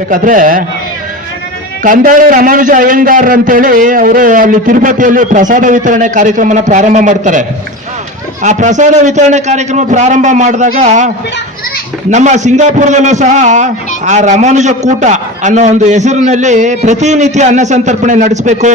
ಬೇಕಾದ್ರೆ ಕಂದಾಳಿ ರಾಮಾನುಜ ಅಯ್ಯಂಗಾರ್ ಅಂತೇಳಿ ಅವರು ಅಲ್ಲಿ ತಿರುಪತಿಯಲ್ಲಿ ಪ್ರಸಾದ ವಿತರಣೆ ಕಾರ್ಯಕ್ರಮನ ಪ್ರಾರಂಭ ಮಾಡ್ತಾರೆ. ಆ ಪ್ರಸಾದ ವಿತರಣೆ ಕಾರ್ಯಕ್ರಮ ಪ್ರಾರಂಭ ಮಾಡಿದಾಗ ನಮ್ಮ ಸಿಂಗಾಪುರದಲ್ಲೂ ಸಹ ಆ ರಾಮಾನುಜ ಕೂಟ ಅನ್ನೋ ಒಂದು ಹೆಸರಿನಲ್ಲಿ ಪ್ರತಿನಿತ್ಯ ಅನ್ನ ಸಂತರ್ಪಣೆ ನಡೆಸಬೇಕು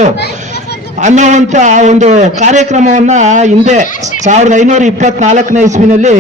ಅನ್ನೋವಂಥ ಒಂದು ಕಾರ್ಯಕ್ರಮವನ್ನ ಹಿಂದೆ 1524ನೇ ಇಸ್ವಿನಲ್ಲಿ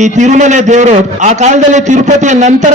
ಈ ತಿರುಮಲೆ ದೇವರು, ಆ ಕಾಲದಲ್ಲಿ ತಿರುಪತಿಯ ನಂತರ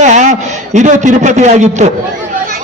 ಇದು ತಿರುಪತಿ ಆಗಿತ್ತು.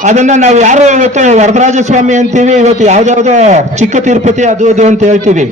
ಅದನ್ನ ನಾವು ಯಾರು ಇವತ್ತು ವರದರಾಜ ಸ್ವಾಮಿ ಅಂತೀವಿ, ಇವತ್ತು ಯಾವ್ದಾವುದೋ ಚಿಕ್ಕ ತಿರುಪತಿ ಅದು ಇದು ಅಂತ ಹೇಳ್ತೀವಿ.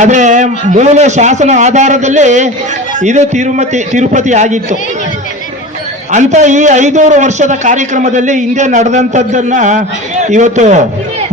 ಆದ್ರೆ ಮೂಲ ಶಾಸನ ಆಧಾರದಲ್ಲಿ ಇದು ತಿರುಪತಿ ಆಗಿತ್ತು ಅಂತ. ಈ 500 ವರ್ಷದ ಕಾರ್ಯಕ್ರಮದಲ್ಲಿ ಹಿಂದೆ ನಡೆದಂಥದ್ದನ್ನ ಇವತ್ತು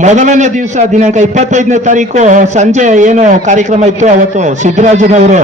ಮೊದಲನೇ ದಿವಸ ದಿನಾಂಕ 25ನೇ ತಾರೀಕು ಸಂಜೆ ಏನು ಕಾರ್ಯಕ್ರಮ ಇತ್ತು, ಅವತ್ತು ಸಿದ್ದರಾಜನವರು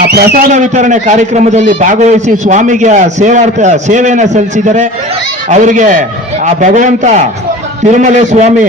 ಆ ಪ್ರಸಾದ ವಿತರಣೆ ಕಾರ್ಯಕ್ರಮದಲ್ಲಿ ಭಾಗವಹಿಸಿ ಸ್ವಾಮಿಗೆ ಸೇವೆಯನ್ನು ಸಲ್ಲಿಸಿದರೆ ಅವರಿಗೆ ಆ ಭಗವಂತ ತಿರುಮಲೆ ಸ್ವಾಮಿ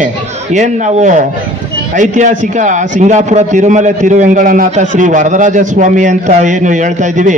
ಏನ್ ನಾವು ಐತಿಹಾಸಿಕ ಸಿಂಗಾಪುರ ತಿರುಮಲೆ ತಿರುವೆಂಗಳನಾಥ ಶ್ರೀ ವರದರಾಜ ಸ್ವಾಮಿ ಅಂತ ಏನು ಹೇಳ್ತಾ ಇದ್ದೀವಿ,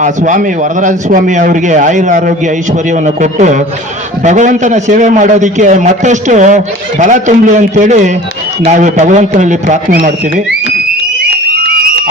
ಆ ಸ್ವಾಮಿ ವರದರಾಜ ಸ್ವಾಮಿ ಅವರಿಗೆ ಆಯುರ ಆರೋಗ್ಯ ಐಶ್ವರ್ಯವನ್ನು ಕೊಟ್ಟು ಭಗವಂತನ ಸೇವೆ ಮಾಡೋದಕ್ಕೆ ಮತ್ತಷ್ಟು ಬಲ ತುಂಬಲಿ ಅಂತೇಳಿ ನಾವು ಭಗವಂತನಲ್ಲಿ ಪ್ರಾರ್ಥನೆ ಮಾಡ್ತೀವಿ.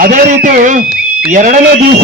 ಅದೇ ರೀತಿ ಎರಡನೇ ದಿವಸ